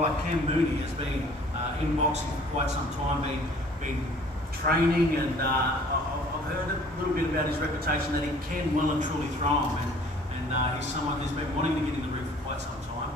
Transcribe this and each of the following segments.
like Cam Mooney has been in boxing for quite some time, been training, and I've heard a little bit about his reputation that he can well and truly throw him, and he's someone who's been wanting to get in the ring for quite some time.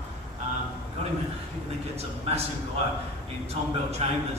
Got him against a massive guy in Tom Bell Chambers.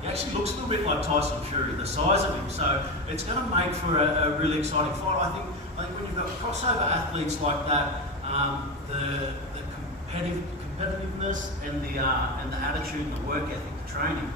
He actually looks a little bit like Tyson Fury, the size of him, so it's going to make for a really exciting fight. I think when you've got crossover athletes like that, the competitiveness and the attitude and the work ethic, the training,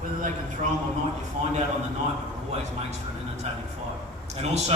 whether they can throw them or not, you find out on the night, but it always makes for an entertaining fight. And also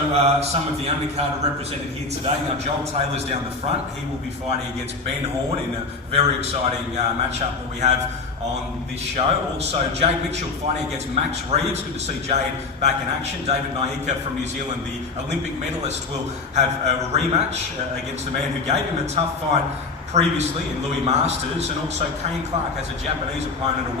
some of the undercard are represented here today. Now Joel Taylor's down the front. He will be fighting against Ben Horn in a very exciting matchup that we have on this show. Also Jade Mitchell fighting against Max Reeves. Good to see Jade back in action. David Nyika from New Zealand, the Olympic medalist, will have a rematch against the man who gave him a tough fight previously in Louis Masters, and also Kane Clark has a Japanese opponent, a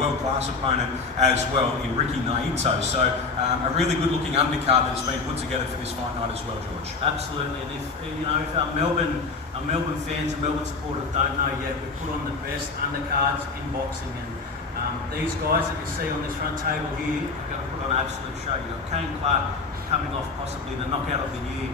world-class opponent as well in Ricky Naito. So a really good-looking undercard that has been put together for this fight night as well, George. Absolutely, and if our Melbourne fans and Melbourne supporters don't know yet, we put on the best undercards in boxing, and these guys that you see on this front table here are going to put on an absolute show. You've got Kane Clark coming off possibly the knockout of the year,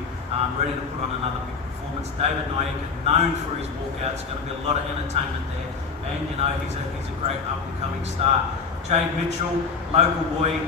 ready to put on another big performance. David Nyika, known for his walkouts, going to be a lot of entertainment there, and he's a great up-and-coming star. Jade Mitchell, local boy,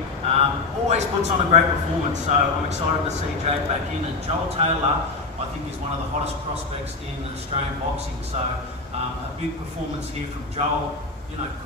always puts on a great performance, so I'm excited to see Jade back in. And Joel Taylor, I think, is one of the hottest prospects in Australian boxing, so a big performance here from Joel,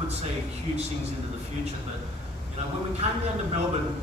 could see huge things into the future. But when we came down to Melbourne,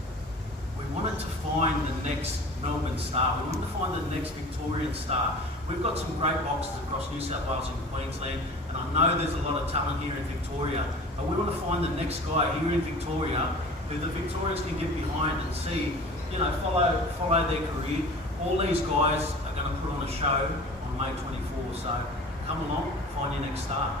we wanted to find the next Melbourne star. We wanted to find the next Victorian star. We've got some great boxers across New South Wales and Queensland, and I know there's a lot of talent here in Victoria, but we want to find the next guy here in Victoria who the Victorians can get behind and see, follow their career. All these guys are going to put on a show on May 24, so come along, find your next star.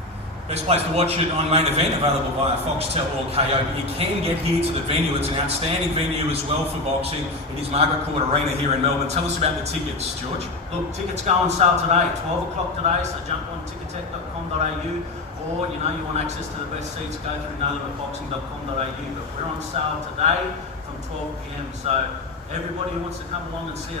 Best place to watch it on Main Event, available via Foxtel or KO. But you can get here to the venue. It's an outstanding venue as well for boxing. It is Margaret Court Arena here in Melbourne. Tell us about the tickets, George. Look, tickets go on sale today, 12 o'clock today, so jump on ticketek.com.au, or you want access to the best seats, go through nolimitboxing.com.au. But we're on sale today from 12 p.m, so everybody who wants to come along and see a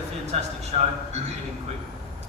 fantastic show, get in quick.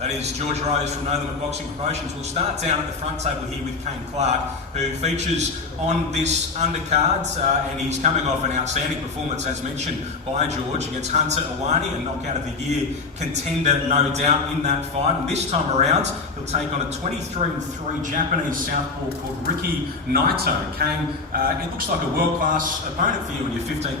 That is George Rose from No Limit Boxing Promotions. We'll start down at the front table here with Kane Clark, who features on this undercard, and he's coming off an outstanding performance, as mentioned by George, against Hunter Ioane, a knockout of the year contender, no doubt, in that fight. And this time around, he'll take on a 23-3 Japanese southpaw called Ricky Naito. Kane, it looks like a world-class opponent for you in your 15th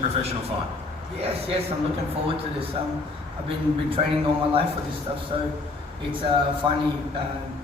professional fight. Yes, I'm looking forward to this. I've been training all my life for this stuff, so it's finally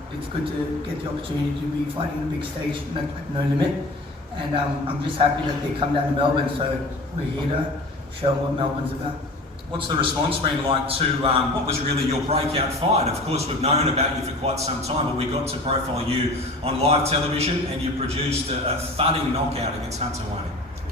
it's good to get the opportunity to be fighting on the big stage at No Limit, and I'm just happy that they come down to Melbourne, so we're here to show them what Melbourne's about. What's the response been like to what was really your breakout fight? Of course, we've known about you for quite some time, but we got to profile you on live television, and you produced a thudding knockout against Hunter Ioane.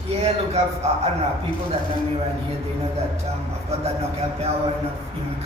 Yeah, look, I don't know, people that know me around here, they know that I've got that knockout power, and I've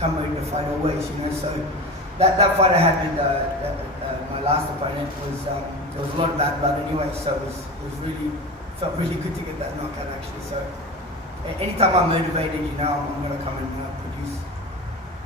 come ready to fight always, so that fight I had with my last opponent was, there was a lot of bad blood anyway, so it felt really good to get that knockout actually, so anytime I'm motivated, I'm going to come and produce.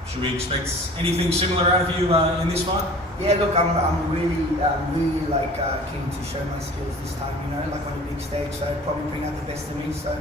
Should we expect anything similar out of you in this fight? Yeah, look, I'm really keen to show my skills this time, like on a big stage, so probably bring out the best in me. So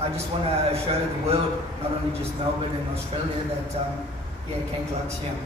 I just want to show the world, not only just Melbourne and Australia, that Kane Clark's here.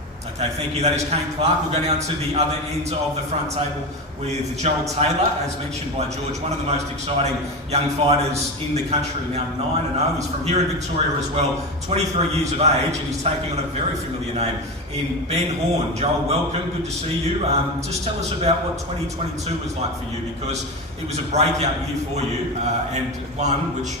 Okay, thank you. That is Kane Clark. We'll go down to the other end of the front table with Joel Taylor, as mentioned by George, one of the most exciting young fighters in the country, now 9-0. He's from here in Victoria as well, 23 years of age, and he's taking on a very familiar name in Ben Horn. Joel, welcome. Good to see you. Just tell us about what 2022 was like for you, because it was a breakout year for you, and one which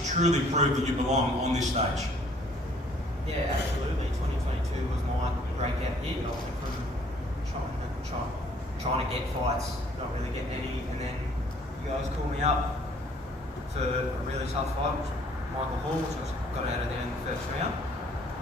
truly proved that you belong on this stage. Yeah, absolutely. 2022 was my breakout year. I went from trying to get fights, not really getting any, and then you guys called me up for a really tough fight, which was Michael Hall, which I got out of there in the first round,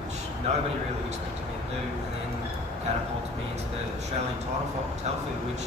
which nobody really expected me to do, and then catapulted me into the Australian title fight with Telfield, which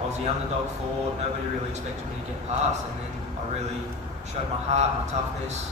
I was the underdog for. Nobody really expected me to get past, and then I really showed my heart, my toughness,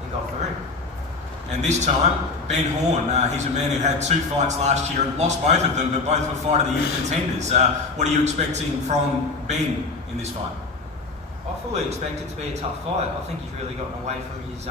and got through. And this time, Ben Horn, he's a man who had 2 fights last year and lost both of them, but both were Fight of the Year contenders. What are you expecting from Ben in this fight? I fully expect it to be a tough fight. I think he's really gotten away from his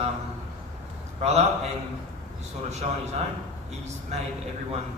brother and he's sort of shown his own. He's made everyone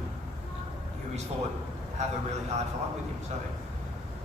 who he's fought have a really hard fight with him. So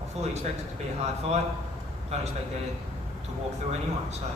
I fully expect it to be a hard fight. Don't expect there to walk through anyone. So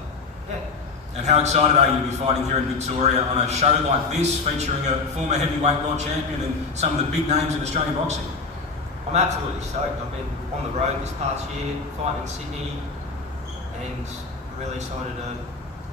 yeah. And how excited are you to be fighting here in Victoria on a show like this, featuring a former heavyweight world champion and some of the big names in Australian boxing? I'm absolutely stoked. I've been on the road this past year, fighting in Sydney, and I'm really excited to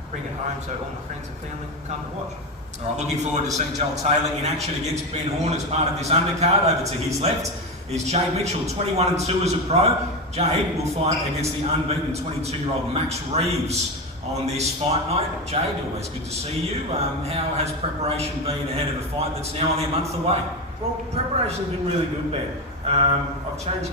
bring it home so all my friends and family can come to watch. All right, looking forward to seeing Joel Taylor in action against Ben Horn as part of this undercard. Over to his left is Jade Mitchell, 21-2 as a pro. Jade will fight against the unbeaten 22-year-old Max Reeves on this fight night. Jade, always good to see you. How has preparation been ahead of a fight that's now only a month away? Well, preparation's been really good, Ben. I've changed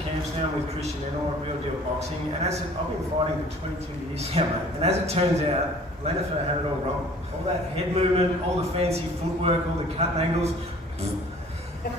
camps now with Christian and I Real Deal Boxing, and I've been fighting for 22 years now, mate. And as it turns out, Lenifer had it all wrong. All that head movement, all the fancy footwork, all the cut angles.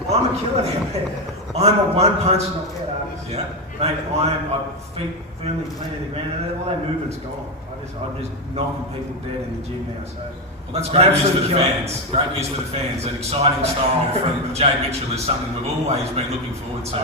I'm a killer now, man. I'm a one-punch knockout artist. Yeah. Mate, I'm feet firmly planted in the ground, and all that movement's gone. I'm just knocking people dead in the gym now. So, well, that's great news for the fans. Great news for the fans. An exciting style from Jade Mitchell is something we've always been looking forward to.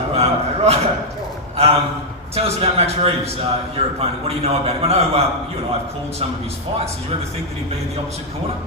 Tell us about Max Reeves, your opponent. What do you know about him? I know you and I have called some of his fights. Did you ever think that he'd be in the opposite corner?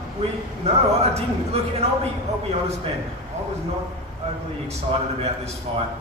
No, I didn't. Look, and I'll be honest, Ben. I was not overly excited about this fight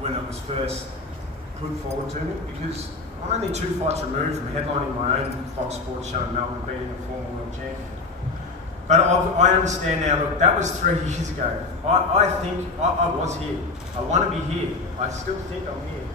when it was first put forward to me, because I'm only 2 fights removed from headlining my own Fox Sports show in Melbourne, beating a former world champion. But I understand now, look, that was 3 years ago. I think I was here. I want to be here. I still think I'm here.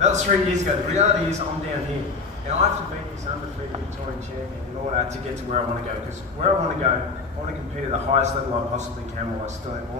That was 3 years ago. The reality is I'm down here. And I have to beat this undefeated Victorian champion in order to get to where I want to go. Because where I want to go, I want to compete at the highest level I possibly can while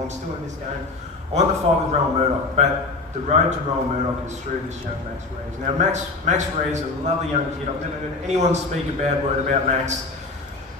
I'm still in this game. I want to fight with Rowan Murdoch, but the road to Rowan Murdoch is through this young Max Reeves. Now, Max Reeves is a lovely young kid. I've never heard anyone speak a bad word about Max.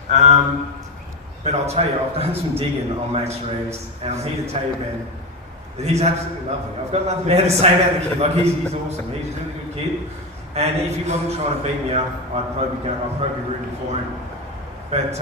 But I'll tell you, I've done some digging on Max Reeves, and I'm here to tell you, Ben, that he's absolutely lovely. I've got nothing bad to say about the kid. Like, he's awesome. He's a really good kid. And if he wasn't trying to beat me up, I'd probably be rooting for him. But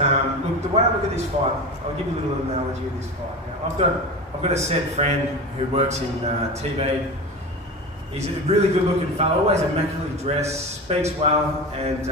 look, the way I look at this fight, I'll give you a little analogy of this fight. Now, I've got a said friend who works in TV. He's a really good-looking fellow, always immaculately dressed, speaks well, and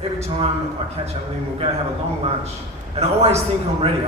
every time I catch up with him, we'll go have a long lunch. And I always think I'm ready.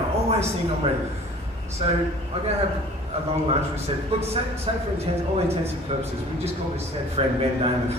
So I go have a long lunch. We said, look, say for all intents and purposes, we just call this said friend Ben Damon.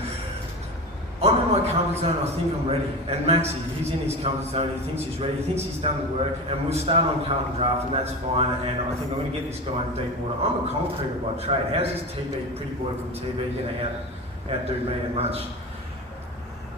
I'm in my comfort zone, I think I'm ready. And Maxie, he's in his comfort zone, he thinks he's ready, he thinks he's done the work, and we'll start on Carlton Draft, and that's fine, and I think I'm going to get this guy in deep water. I'm a concreter by trade. How's this pretty boy from TV going to outdo me at lunch?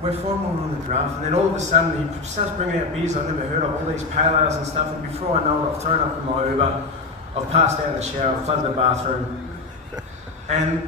We're 4 more on the draft, and then all of a sudden he starts bringing out beers I've never heard of, all these pale ales and stuff, and before I know it, I've thrown up in my Uber, I've passed out in the shower, I've flooded the bathroom. And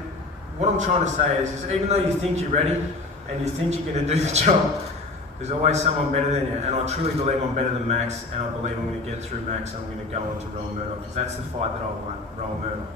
what I'm trying to say is even though you think you're ready, and you think you're going to do the job, there's always someone better than you. And I truly believe I'm better than Max, and I believe I'm going to get through Max, and I'm going to go on to Rowan Murdoch, because that's the fight that I want, Rowan Murdoch.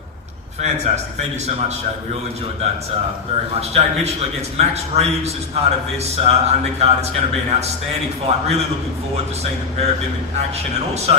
Fantastic. Thank you so much, Jade. We all enjoyed that very much. Jade Mitchell against Max Reeves as part of this undercard. It's going to be an outstanding fight. Really looking forward to seeing the pair of them in action, and also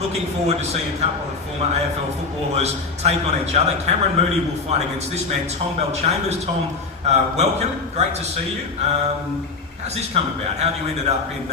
looking forward to seeing a couple of former AFL footballers take on each other. Cameron Mooney will fight against this man, Tom Bell-Chambers. Tom, welcome. Great to see you. How's this come about? How have you ended up in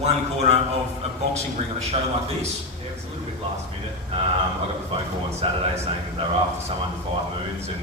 one corner of a boxing ring on a show like this? Yeah, it was a little bit last minute. I got the phone call on Saturday saying that they were after someone to fight Moons, and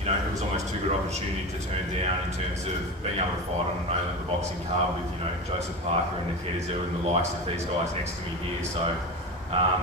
it was almost too good an opportunity to turn down in terms of being able to fight on the boxing card with Joseph Parker and Nikita Tszyu and the likes of these guys next to me here. So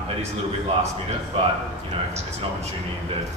it is a little bit last minute, but it's an opportunity that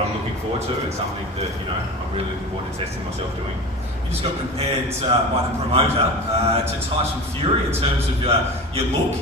I'm looking forward to, and something that I'm really looking forward to testing myself doing. You just got compared by the promoter to Tyson Fury in terms of your look.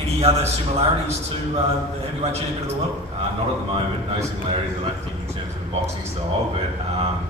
Any other similarities to the heavyweight champion of the world? Not at the moment, no similarities I don't think in terms of the boxing style, but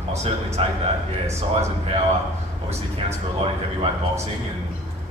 I'll certainly take that. Yeah, size and power obviously counts for a lot in heavyweight boxing, and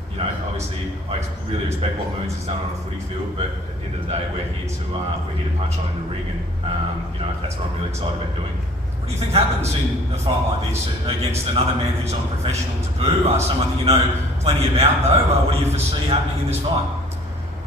you know, obviously I really respect what Moons has done on a footy field, but at the end of the day we're here to punch on in the ring, and you know, that's what I'm really excited about doing. What do you think happens in a fight like this against another man who's on professional taboo? Someone that you know plenty about though. What do you foresee happening in this fight?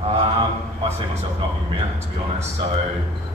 I see myself knocking him out, to be honest, so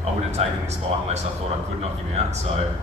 I wouldn't have taken this fight unless I thought I could knock him out. So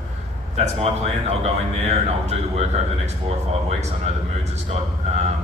that's my plan. I'll go in there and I'll do the work over the next 4 or 5 weeks. I know that Moons has got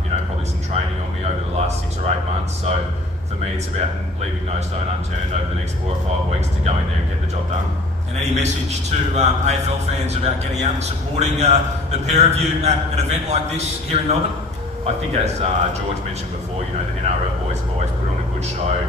you know, probably some training on me over the last 6 or 8 months, so for me it's about leaving no stone unturned over the next 4 or 5 weeks to go in there and get the job done. And any message to AFL fans about getting out and supporting the pair of you at an event like this here in Melbourne? I think, as George mentioned before, you know, the NRL boys have always put on a good show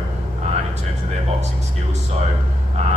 in terms of their boxing skills. So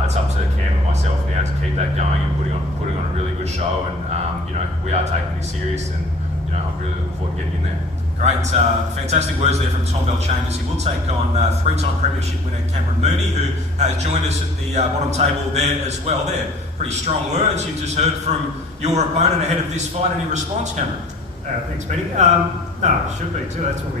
it's up to Cam and myself now to keep that going and putting on a really good show. And you know, we are taking this serious, and you know, I'm really looking forward to getting in there. Great, fantastic words there from Tom Bell-Chambers. He will take on 3-time premiership winner Cameron Mooney, who has joined us at the bottom table there as well. They're pretty strong words you've just heard from your opponent ahead of this fight. Any response, Cameron? Thanks, Benny. No, it should be too. That's what we're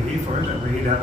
here for, isn't it? We're here to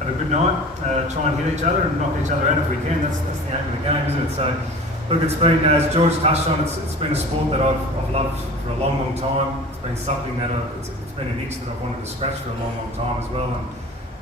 have a good night, try and hit each other and knock each other out if we can. That's the aim of the game, isn't it? So, look, it's been, as George touched on, it's been a sport that I've loved for a long, long time. It's been something that it's been an itch that I've wanted to scratch for a long, long time as well.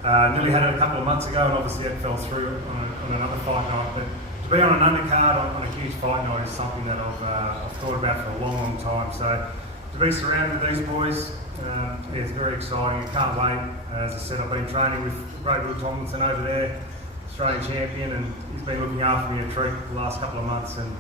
And nearly had it a couple of months ago, and obviously it fell through on another fight night. But to be on an undercard on a huge fight night is something that I've thought about for a long, long time. So to be surrounded with these boys, yeah, it's very exciting. I can't wait. As I said, I've been training with great Will Tomlinson over there, Australian champion, and he's been looking after me a treat the last couple of months. And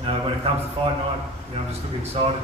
you know, when it comes to fight night, you know, I'm just looking excited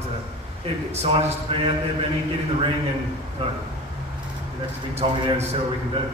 just to be out there, Benny, get in the ring, and get to be Tommy there and see what we can do.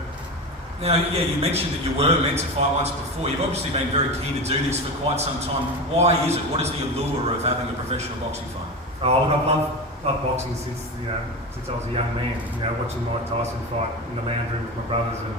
Now, yeah, you mentioned that you were meant to fight once before. You've obviously been very keen to do this for quite some time. Why is it? What is the allure of having a professional boxing fight? Oh, look, I've loved boxing since I was a young man. You know, watching Mike Tyson fight in the lounge room with my brothers, and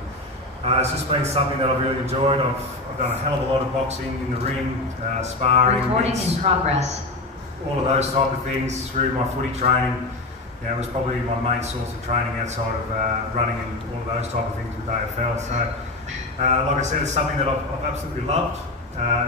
it's just been something that I've really enjoyed. I've done a hell of a lot of boxing in the ring, sparring, recording in progress, all of those type of things through my footy training. You know, it was probably my main source of training outside of running and all of those type of things with AFL. So, like I said, it's something that I've absolutely loved.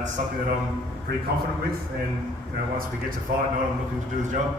It's something that I'm pretty confident with, and you know, once we get to fight night, I'm looking to do the job.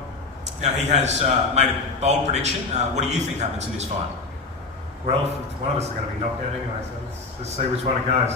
Now, he has made a bold prediction. What do you think happens in this fight? Well, one of us is going to be knocked out anyway, so let's see which one it goes.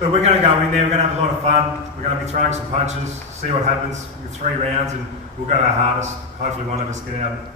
But we're going to go in there, we're going to have a lot of fun, we're going to be throwing some punches, see what happens with 3 rounds, and we'll go our hardest. Hopefully one of us get out and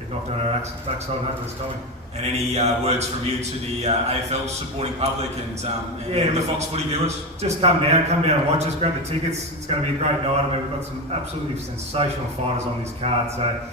get knocked on our backside, and hopefully it's coming. And any words from you to the AFL supporting public and the Fox Footy viewers? Just come down and watch us, grab the tickets. It's going to be a great night. I mean, we've got some absolutely sensational fighters on this card, so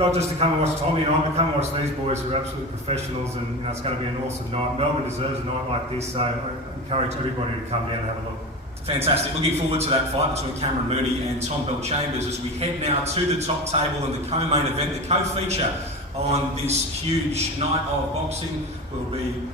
not just to come and watch Tommy and I, but come and watch these boys who are absolute professionals, and you know, it's going to be an awesome night. Melbourne deserves a night like this, so I encourage everybody to come down and have a look. Fantastic. Looking forward to that fight between Cameron Mooney and Tom Bell-Chambers as we head now to the top table in the co-main event. The co-feature on this huge night of boxing will be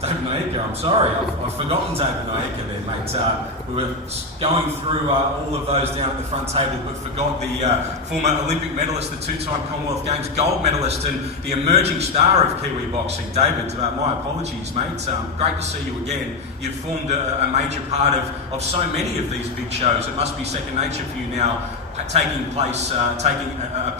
David Nyika. I'm sorry, I've forgotten David Nyika there, mate. We were going through all of those down at the front table, but forgot the former Olympic medalist, the 2-time Commonwealth Games gold medalist, and the emerging star of Kiwi boxing. David, my apologies, mate. Great to see you again. You've formed a major part of so many of these big shows. It must be second nature for you now, taking a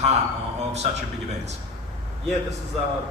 part of such a big event. Yeah, this is a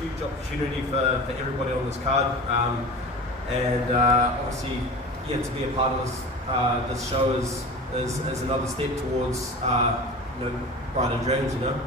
huge opportunity for everybody on this card, and obviously, yeah, to be a part of this show is another step towards brighter dreams, you know.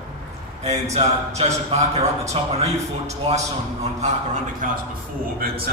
And Joseph Parker up the top. I know you fought twice on Parker undercards before, but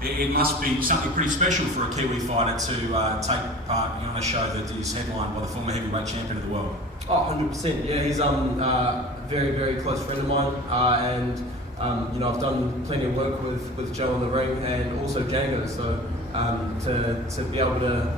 it must be something pretty special for a Kiwi fighter to take part on a show that is headlined by the former heavyweight champion of the world. Oh, 100%. Yeah, he's a very, very close friend of mine, and I've done plenty of work with Joe in the ring and also Django. So to be able to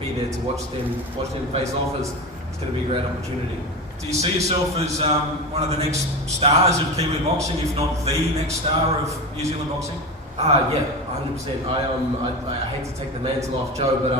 be there to watch them face off. It's going to be a great opportunity. Do you see yourself as one of the next stars of Kiwi boxing, if not the next star of New Zealand boxing? Yeah, 100%. I hate to take the mantle off Joe, but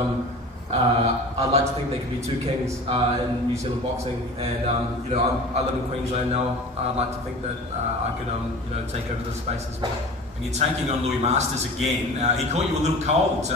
I'd like to think there could be two kings in New Zealand boxing, and I live in Queensland now. I'd like to think that I could take over the space as well. And you're taking on Louis Masters again. He caught you a little cold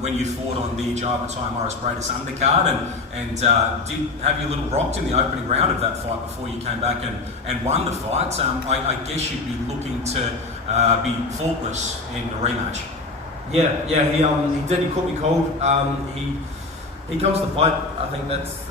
when you fought on the Jai Batai Morris Braidis undercard, and did have you a little rocked in the opening round of that fight before you came back and won the fight. I guess you'd be looking to be faultless in the rematch. Yeah, he did. He caught me cold. He comes to fight. I think that's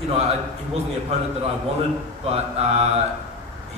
he wasn't the opponent that I wanted, but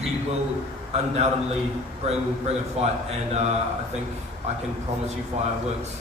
he will undoubtedly bring a fight, and I think I can promise you fireworks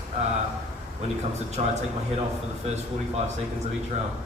when he comes to try and take my head off for the first 45 seconds of each round.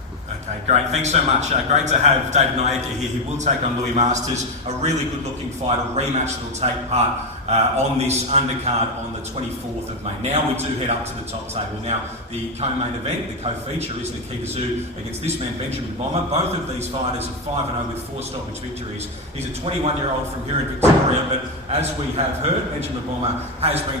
Okay, great. Thanks so much. Great to have David Nyika here. He will take on Louis Masters, a really good-looking fight, a rematch that will take part on this undercard on the 24th of May. Now we do head up to the top table. Now, the co-main event, the co-feature, is Nikita Tszyu against this man, Benjamin Bommber. Both of these fighters are 5-0 with 4 stoppage victories. He's a 21-year-old from here in Victoria, but as we have heard, Benjamin Bommber has been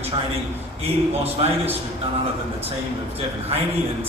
training in Las Vegas with none other than the team of Devin Haney. And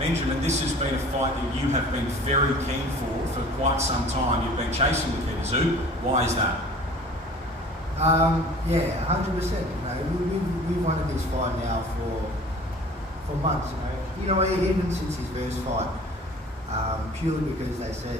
Benjamin, this has been a fight that you have been very keen for quite some time. You've been chasing Nikita Tszyu. Why is that? Yeah, 100%. We've wanted this fight now for months. Even since his first fight, purely because they said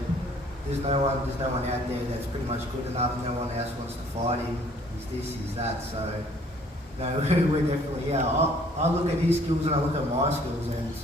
there's no one out there that's pretty much good enough. No one else wants to fight him. He's this, he's that. So, we're definitely here. I look at his skills and I look at my skills, and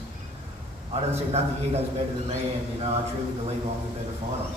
I don't see nothing he does better than me. And I truly believe I'm a better fighter.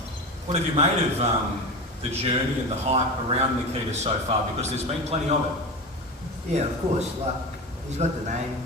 What have you made of the journey and the hype around Nikita so far? Because there's been plenty of it. Yeah, of course. He's got the name.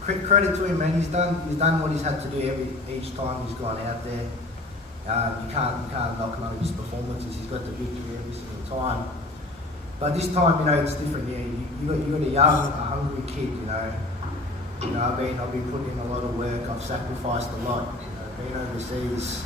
Credit to him, man. He's done what he's had to do each time he's gone out there. You can't knock him on his performances. He's got the victory every single time. But this time, it's different. Yeah, you got a young, hungry kid. I've been putting in a lot of work. I've sacrificed a lot. Being overseas,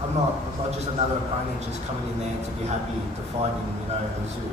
I'm not just another opponent just coming in there to be happy to fight in a zoo.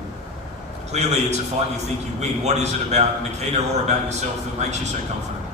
Clearly, it's a fight you think you win. What is it about Nikita or about yourself that makes you so confident?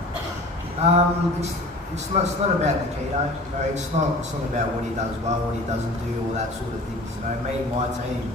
It's not about Nikita. It's not about what he does well, what he doesn't do, all that sort of things. Me and my team,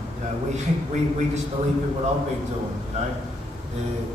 we just believe in what I've been doing.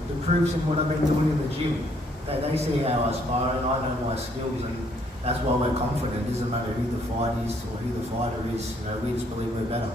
The proof's in what I've been doing in the gym. They see how I spar, and I know my skills, and that's why we're confident. It doesn't matter who the fight is or who the fighter is. We just believe we're better.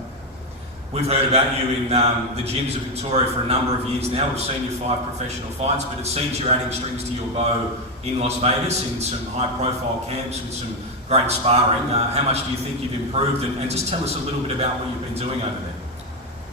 We've heard about you in the gyms of Victoria for a number of years now. We've seen you fight professional fights, but it seems you're adding strings to your bow in Las Vegas in some high-profile camps with some great sparring. How much do you think you've improved? And just tell us a little bit about what you've been doing over there.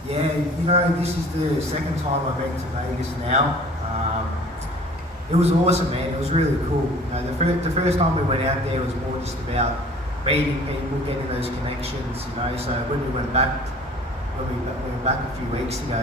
Yeah, this is the second time I've been to Vegas now. It was awesome, man. It was really cool. The first time we went out there was more just about meeting people, getting those connections. So when we went back a few weeks ago,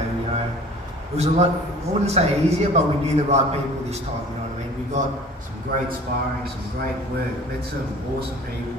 it was a lot. I wouldn't say easier, but we knew the right people this time. You know what I mean? We got some great sparring, some great work, met some awesome people.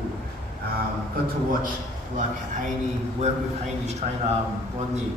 Got to watch Haney, work with Haney's trainer Rodney.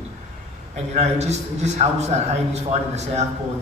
And it just helps that Haney's fighting the southpaw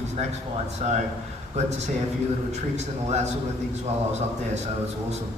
his next fight. So got to see a few little tricks and all that sort of things while I was up there. So it's awesome.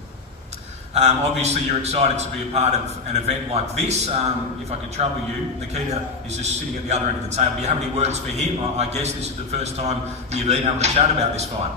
Obviously, you're excited to be a part of an event like this. If I could trouble you, Nikita is just sitting at the other end of the table. Do you have any words for him? I guess this is the first time you've been able to chat about this fight.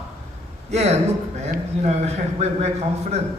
Yeah, look, man. We're confident.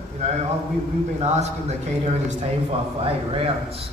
We've been asking Nikita and his team for 8 rounds.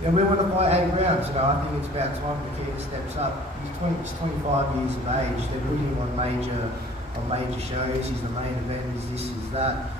We want to fight 8 rounds. I think it's about time Nikita steps up. He's 25 years of age. They're putting him on major shows. He's the main event. He's this, he's that.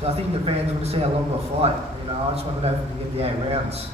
So I think the fans want to see a longer fight. I just want to know if we can get the 8 rounds.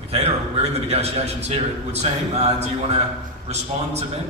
Nikita, we're in the negotiations here, it would seem. Do you want to respond to Ben?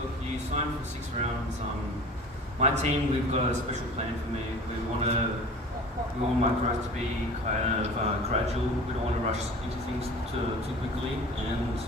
Look, you signed for 6 rounds. My team, we've got a special plan for me. We want my growth to be kind of gradual. We don't want to rush into things too quickly. And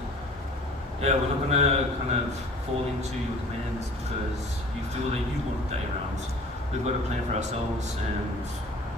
Yeah, we're not going to kind of fall into your demands because you feel that you want 8 rounds. We've got a plan for ourselves, and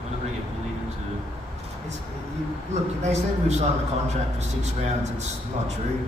we're not going to get bullied into. Look, they said we've signed a contract for 6 rounds. It's not true.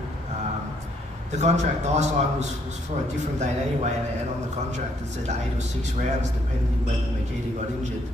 The contract I signed was for a different date anyway, and on the contract it said 8 or 6 rounds, depending when Nikita got injured.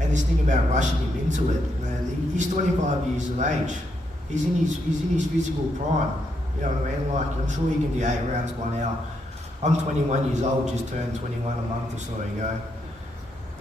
And this thing about rushing him into it, man, he's 25 years of age. He's in his physical prime. You know what I mean? Like, I'm sure he can do 8 rounds by now. I'm 21 years old, just turned 21 a month or so ago.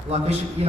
Like, if he's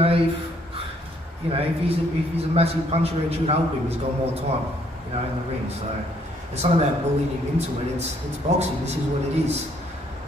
a massive puncher, it should help him. He's got more time, in the ring. So it's not about bullying him into it. It's boxing. This is what it is.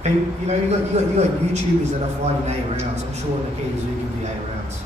People, you got YouTubers that are fighting 8 rounds. I'm sure Nikita Tszyu can do 8 rounds.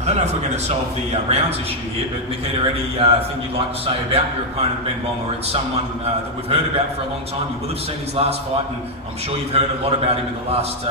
I don't know if we're going to solve the rounds issue here, but Nikita, anything you'd like to say about your opponent, Ben Bommber? It's someone that we've heard about for a long time. You will have seen his last fight, and I'm sure you've heard a lot about him in the last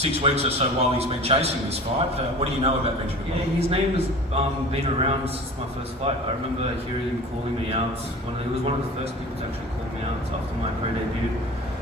6 weeks or so while he's been chasing this fight. What do you know about Benjamin Bommber? Yeah, his name has been around since my first fight. I remember hearing him calling me out. He was one of the first people to actually call me out after my pro debut.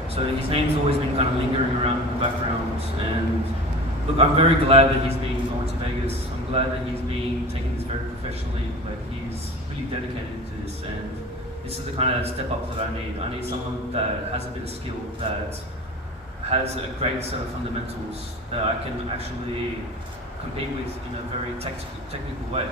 So his name's always been kind of lingering around in the background. And look, I'm very glad that he's been going to Vegas. I'm glad that he's been taking this very professionally. Like, he's really dedicated to this, and this is the kind of step up that I need. I need someone that has a bit of skill, that has a great set of fundamentals that I can actually compete with in a very technical way.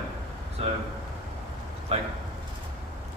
So, like,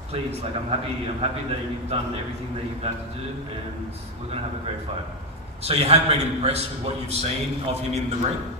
please, like, I'm happy that you've done everything that you've had to do, and we're gonna have a great fight. So you have been impressed with what you've seen of him in the ring?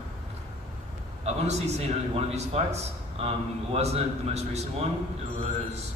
I've honestly seen only one of his fights. It wasn't the most recent one. It was,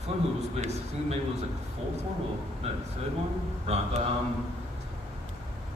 I forgot who it was with. I think maybe it was like the 4th one or no, the 3rd one. Right.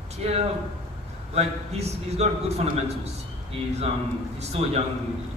But yeah, like he's got good fundamentals. He's still a young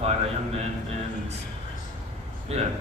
fighter, young man, and yeah.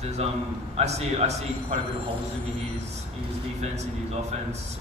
There's I see quite a bit of holes in his defense, in his offense,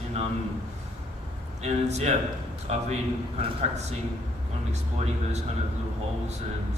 and yeah, I've been kind of practicing on exploiting those kind of little holes, and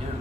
yeah.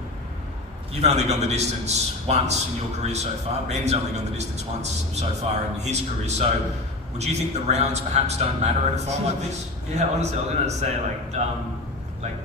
You've only gone the distance once in your career so far. Ben's only gone the distance once so far in his career. So, would you think the rounds perhaps don't matter at a fight like this? Yeah, honestly, I was gonna say like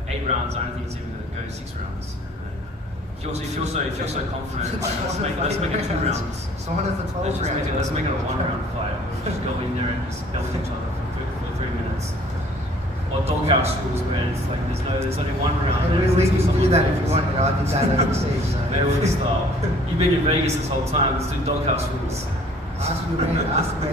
8 rounds. I don't think it's even gonna go 6 rounds. If you're so confident, let's make it 2 rounds. So one of the 12 rounds. Let's make it a 1-round fight. We'll just go in there and just belt each other for 3 minutes. Or doghouse rules where it's like there's only 1 round. And we can do that if you want. I did that overseas. So. They would start. You've been in Vegas this whole time. Let's do doghouse rules. Ask the man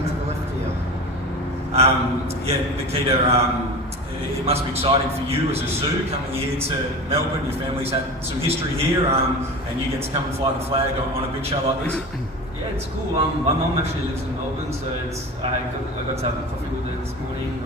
to the left here. Yeah, Nikita. It must be exciting for you as a zoo coming here to Melbourne. Your family's had some history here, and you get to come and fly the flag on a big show like this. Yeah, it's cool. My mum actually lives in Melbourne, so I got to have a coffee with her this morning.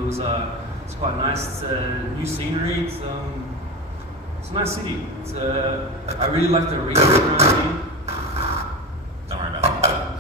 It's quite nice. It's new scenery. It's a nice city. I really like the arena around here. Don't worry about that.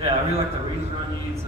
Yeah, I really like the arenas around here. It's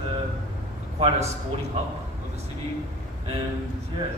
quite a sporting hub of the city. And yeah,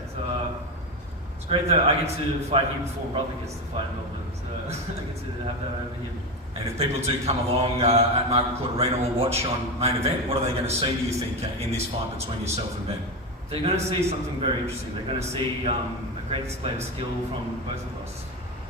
it's great that I get to fight here before my brother gets to fight in Melbourne. So I get to have that over here. And if people do come along at Margaret Court Arena or watch on main event, what are they going to see, do you think, in this fight between yourself and Ben? They're going to see something very interesting. They're going to see a great display of skill from both of us.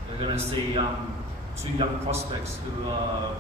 They're going to see 2 young prospects who are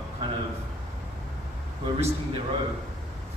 risking their own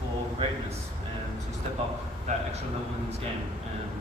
for greatness and to step up that extra level in this game, and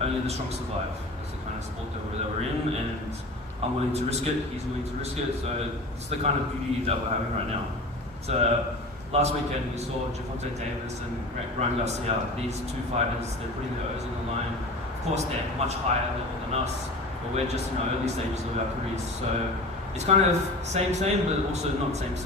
only the strong survive. That's the kind of sport that we're in, and I'm willing to risk it, he's willing to risk it, so it's the kind of beauty that we're having right now. So last weekend we saw Gervonta Davis and Ryan Garcia, these 2 fighters, they're putting their O's on the line. Of course they're much higher level than us, but we're just in our early stages of our careers, so it's kind of same, but also not same.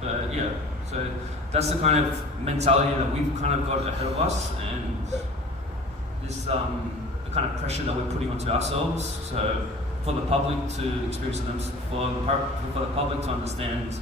But yeah, so that's the kind of mentality that we've kind of got ahead of us, and this the kind of pressure that we're putting onto ourselves. So for the public to experience them, for the public to understand,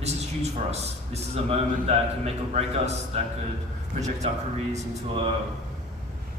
this is huge for us. This is a moment that can make or break us, that could project our careers into a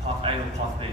path A or path B.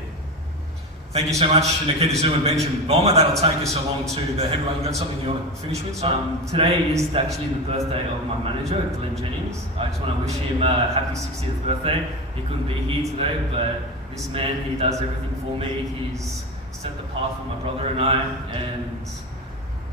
Thank you so much, Nikita Tszyu and Benjamin Bommber. That'll take us along to the heavyweight. You got something you want to finish with? Today is actually the birthday of my manager, Glenn Jennings. I just want to wish him a happy 60th birthday. He couldn't be here today, but this man, he does everything for me. He's set the path for my brother and I, and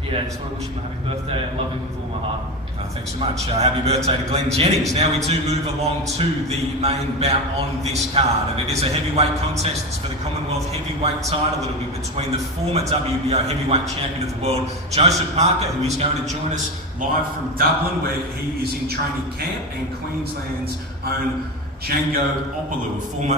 yeah, I just want to wish him a happy birthday. I love him with all my heart. Thanks so much. Happy birthday to Glenn Jennings. Now we do move along to the main bout on this card, and it is a heavyweight contest. It's for the Commonwealth heavyweight title. It'll be between the former WBO heavyweight champion of the world, Joseph Parker, who is going to join us live from Dublin, where he is in training camp, and Queensland's own Django Opelu, a former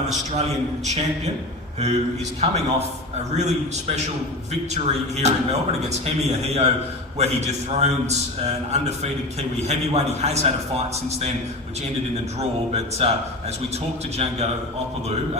Australian champion, who is coming off a really special victory here in Melbourne against Hemi Ahio, where he dethroned an undefeated Kiwi heavyweight. He has had a fight since then, which ended in a draw, but as we talk to Django Opelu,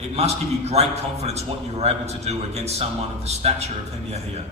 it must give you great confidence what you were able to do against someone of the stature of Hemi Ahio.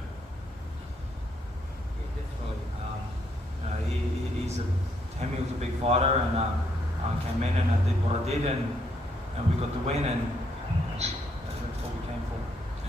Yeah, definitely. Hemi was a big fighter, and I came in and I did what I did, and we got the win, and that's what we came for.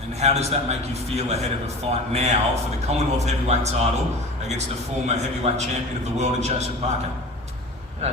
And how does that make you feel ahead of a fight now for the Commonwealth heavyweight title against the former heavyweight champion of the world in Joseph Parker?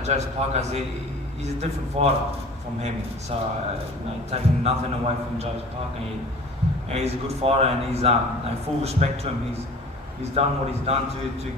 Joseph Parker, he's a different fighter from Hemi, so taking nothing away from Joseph Parker. He's a good fighter, and he's full respect to him. He's done what he's done to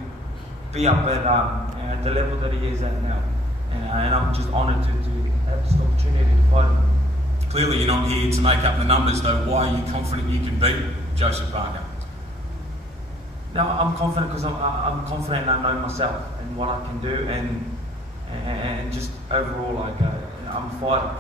be up at the level that he is at now, and I'm just honoured to have this opportunity to fight him. Clearly you're not here to make up the numbers though. Why are you confident you can beat Joseph Parker? No, I'm confident because I'm confident I know myself and what I can do, and just overall, I'm a fighter.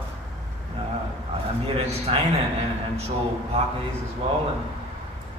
I'm here to entertain, and I'm sure Parker is as well,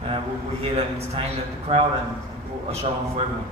and we're here to entertain the crowd and a show on for everyone.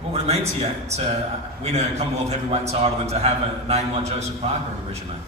What would it mean to you to win a Commonwealth heavyweight title and to have a name like Joseph Parker on the resume?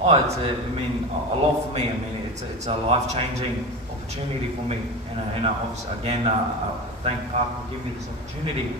Oh, a lot for me. It's a life-changing opportunity for me, and obviously, again, I thank Park for giving me this opportunity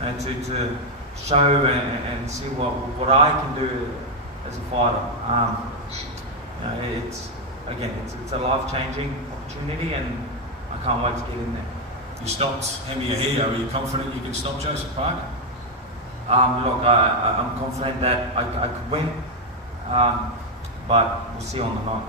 to show and see what I can do as a fighter. It's a life-changing opportunity, and I can't wait to get in there. You stopped Hemi Ahio. Are you confident you can stop Joseph Parker? Look, I'm confident that I could win. But we'll see on the night.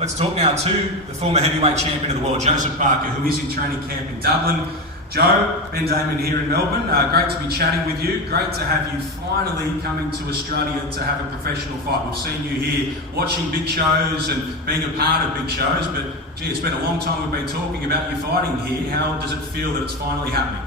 Let's talk now to the former heavyweight champion of the world, Joseph Parker, who is in training camp in Dublin. Joe, Ben Damon here in Melbourne. Great to be chatting with you. Great to have you finally coming to Australia to have a professional fight. We've seen you here watching big shows and being a part of big shows, but gee, it's been a long time we've been talking about you fighting here. How does it feel that it's finally happening?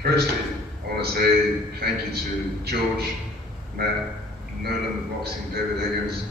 Firstly, I want to say thank you to George, Matt, No Limit Boxing, David Higgins,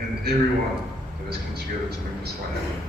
and everyone that has come together to make this fight happen.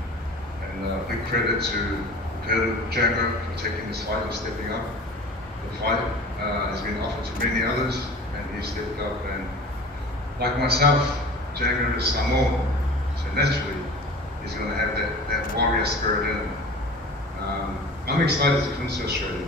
And big credit to Django for taking this fight and stepping up. The fight has been offered to many others, and he stepped up. And like myself, Django is Samoan, so naturally he's going to have that warrior spirit in him. I'm excited to come to Australia,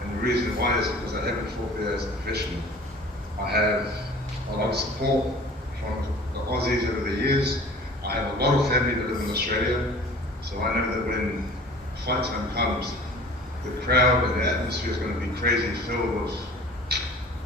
and the reason why is because I haven't fought there as a professional. I have a lot of support from the Aussies over the years. I have a lot of family that live in Australia, so I know that when fight time comes, the crowd and the atmosphere is going to be crazy, filled with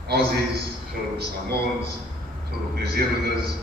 Aussies, filled with Samoans, filled with New Zealanders,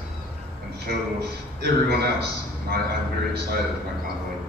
and filled with everyone else. And I'm very excited and I can't wait.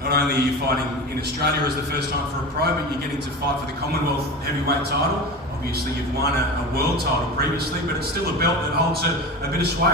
Not only are you fighting in Australia as the first time for a pro, but you're getting to fight for the Commonwealth heavyweight title. Obviously, you've won a world title previously, but it's still a belt that holds a bit of sway.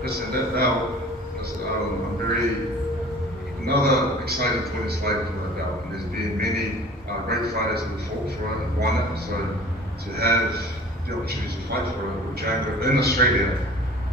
Listen, that belt, I'm very, another exciting point is fighting for that belt. And there's been many great fighters that have fought for it and won it. So to have the opportunity to fight for it with Django in Australia,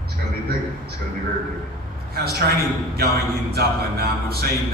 it's going to be big. It's going to be very big. How's training going in Dublin? We've seen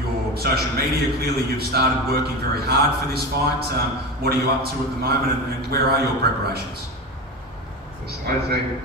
your social media. Clearly, you've started working very hard for this fight. What are you up to at the moment, and where are your preparations? Listen, I think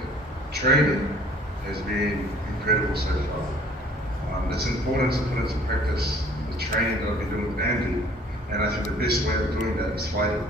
training has been incredible so far. It's important to put into practice the training that I've been doing with Andy, and I think the best way of doing that is fighting.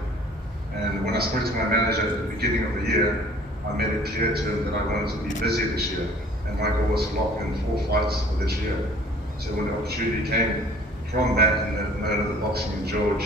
And when I spoke to my manager at the beginning of the year, I made it clear to him that I wanted to be busy this year. year, and my goal was to lock in 4 fights for this year. So when the opportunity came from Matt and the boxing and George,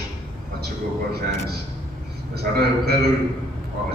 I took over both hands. As I know, Opelu,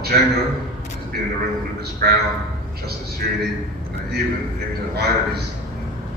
Django, has been in the ring with Lucas Brown, Justice Tszyu, and even Faiga,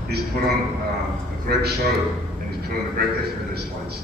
he's put on a great show, and he's put on a great effort in his fights.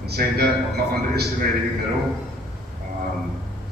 And saying that, I'm not underestimating him at all.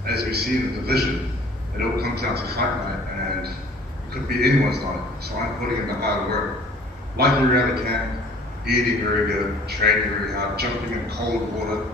As we see in the division, it all comes down to fight night, and it could be anyone's night. So I'm putting in the hard work. Like every other camp, eating very good, training very hard, jumping in cold water,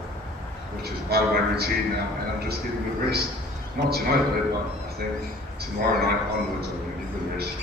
which is part of my routine now, and I'm just getting good rest. Not tonight, but I think tomorrow night onwards I'm going to get good rest.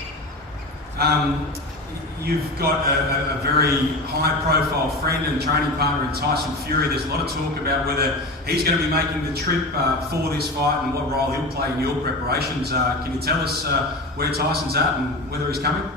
You've got a very high-profile friend and training partner in Tyson Fury. There's a lot of talk about whether he's going to be making the trip for this fight and what role he'll play in your preparations. Can you tell us where Tyson's at and whether he's coming?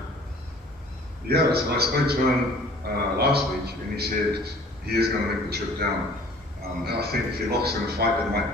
Yeah, so I spoke to him last week, and he said he is going to make the trip down. And I think if he locks in the fight, it might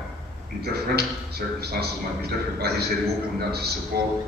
be different. Circumstances might be different, but he said he will come down to support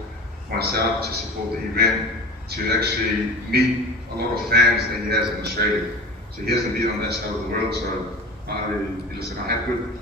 myself, to support the event, to actually meet a lot of fans that he has in Australia. So he hasn't been on that side of the world, so I had good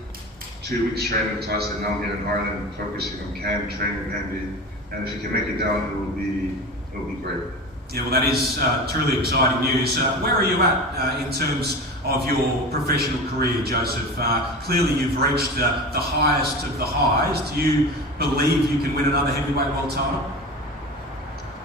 2 weeks training with Tyson. Now I'm here in Ireland, focusing on camp, training Andy, and if he can make it down, it will be great. Yeah, well, that is truly exciting news. Where are you at in terms of your professional career, Joseph? Clearly you've reached the highest of the highs. Do you believe you can win another heavyweight world title?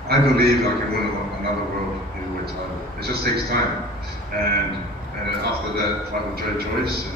I believe I can win another world heavyweight title. It just takes time. And after that fight with Joe Joyce,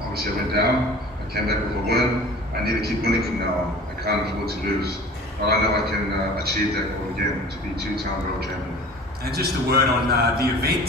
obviously I went down. I came back with a win. I need to keep winning from now on. I can't afford to lose. But I know I can achieve that goal again, to be 2-time world champion. And just a word on the event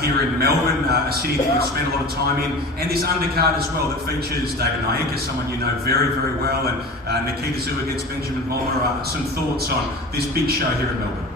here in Melbourne, a city that you've spent a lot of time in, and this undercard as well that features David Nyika, someone you know very, very well, and Nikita Tszyu against Benjamin Bommber. Some thoughts on this big show here in Melbourne?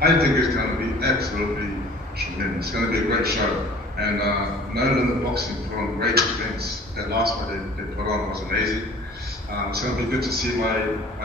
I think it's going to be absolutely tremendous. It's going to be a great show. And No Limit Boxing put on great events. That last one they put on was amazing. It's going to be good to see my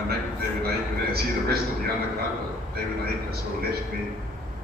mate David Nyika there and see the rest of the undercard. But David Nyika sort of left me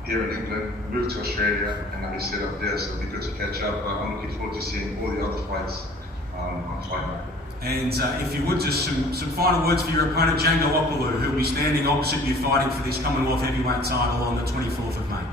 here in England, moved to Australia, and now he's set up there, so it'll be good to catch up. I'm looking forward to seeing all the other fights on Fight Night. And if you would, just some final words for your opponent, Django Opelu, who'll be standing opposite you fighting for this Commonwealth heavyweight title on the 24th of May.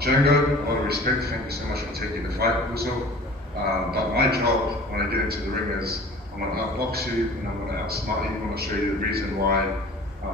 Django, all the respect, thank you so much for taking the fight also. But my job when I get into the ring is I'm going to outbox you and I'm going to outsmart you. I'm going to show you the reason why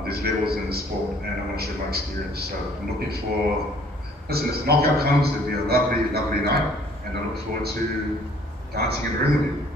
there's levels in the sport, and I'm going to show my experience. So I'm looking for, listen, if the knockout comes, it'll be a lovely, lovely night, and I look forward to dancing in the ring with you.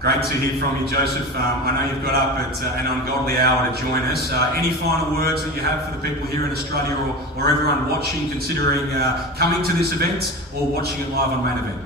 Great to hear from you, Joseph. I know you've got up at an ungodly hour to join us. Any final words that you have for the people here in Australia or everyone watching, considering coming to this event or watching it live on Main Event?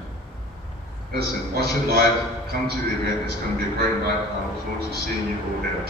Listen, watch it live, come to the event, it's going to be a great night. I look forward to seeing you all there.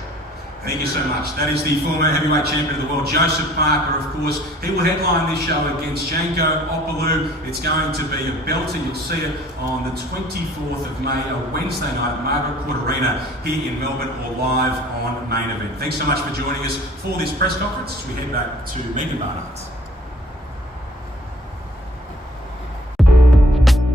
Thank you so much. That is the former heavyweight champion of the world, Joseph Parker, of course. He will headline this show against Django Opelu. It's going to be a belter. You'll see it on the 24th of May, a Wednesday night at Margaret Court Arena here in Melbourne, or live on Main Event. Thanks so much for joining us for this press conference as we head back to Megan Barnard.